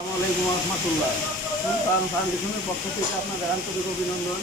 আসসালামু আলাইকুম রহমতুল্লাহ। সুলতান ফাউন্ডেশনের পক্ষ থেকে আপনাদের আন্তরিক অভিনন্দন।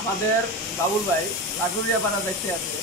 আমাদের বাবুল ভাই লাটুরিয়া পাড়া দেখতে আছে।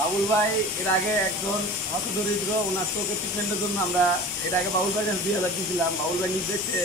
বাবুল ভাই এর আগে একজন হতদরিদ্র, ওনার চোখের ট্রিটমেন্টের জন্য আমরা এর আগে বাবুল ভাইয়ের কাছে 2000 দিয়েছিলাম। বাবুল ভাই নির্দেশে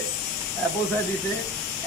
পৌঁছায় দিতে।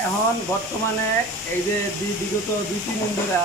এখন বর্তমানে এই যে বিগত 2-3 দিন ধরে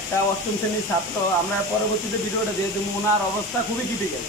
একটা অষ্টম শ্রেণীর ছাত্র, আমরা পরবর্তীতে ভিডিওটা দিয়ে দেবো, ওনার অবস্থা খুবই ক্রিটিক্যাল।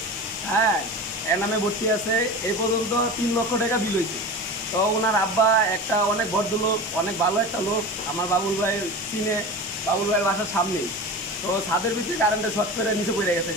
হ্যাঁ, এর নামে ভর্তি আছে। এই পর্যন্ত 3 লক্ষ টাকা বিল হয়েছে। তো ওনার আব্বা একটা অনেক ভদ্রলোক, অনেক ভালো একটা লোক, আমার বাবুল ভাই চিনে। বাবুল ভাইয়ের বাসার সামনেই। তো ছাদের ভিতরে কারেন্টে শর্ট করে নিচে পড়ে গেছে।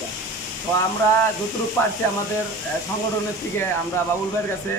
তো আমরা যতটুকু পারছি আমাদের সংগঠনের থেকে আমরা বাবুল ভাইয়ের কাছে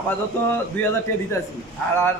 আপাতত 2000 টাকা দিতেছি। আর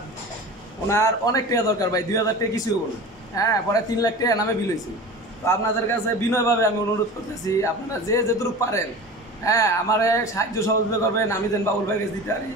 ওনার অনেক টাকা দরকার ভাই, 2000 টাকা কিছু হবো না। হ্যাঁ, পরে 3 লাখ টাকা নামে বিল হয়েছে। তো আপনাদের কাছে বিনয়ভাবে আমি অনুরোধ করতেছি, আপনারা যে যেটুকু পারেন, হ্যাঁ, আমার সাহায্য সহযোগিতা করবেন, আমি যেন বাবুল ভাইয়ের কাছে দিতে পারি।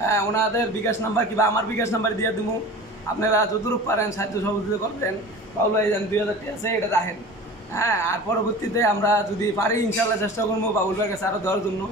হ্যাঁ, ওনাদের বিকাশ নাম্বার কিংবা আমার বিকাশ নাম্বার দিয়ে দেবো। আপনারা যতটুকু পারেন সাহায্য সহযোগিতা করবেন। বাবুল ভাই যেন 2000 টাকা আছে এটা রাখেন। হ্যাঁ, আর পরবর্তীতে আমরা যদি পারি ইনশাল্লাহ চেষ্টা করবো বাবুল ভাইয়ের কাছে আরও দেওয়ার জন্য।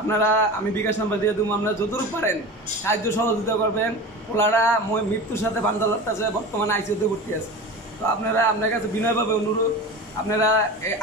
আপনারা আমি বিকাশ নাম্বার দিয়ে দেবো, আপনারা যতটুকু পারেন সাহায্য সহযোগিতা করবেন। ওনারা মৃত্যুর সাথে বান্ধা লাগতেছে, বর্তমানে আইসিইউতে ভর্তি আছে। তো আপনারা আপনার কাছে বিনয়ভাবে অনুরোধ, আপনারা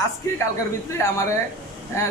আজকে কালকের ভিতরে আমার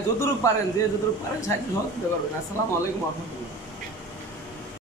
যতটুকু পারেন, যে যতটুকু পারেন সাহায্য সহযোগিতা করবেন। আসসালামু আলাইকুম রহমতুল্লাহ।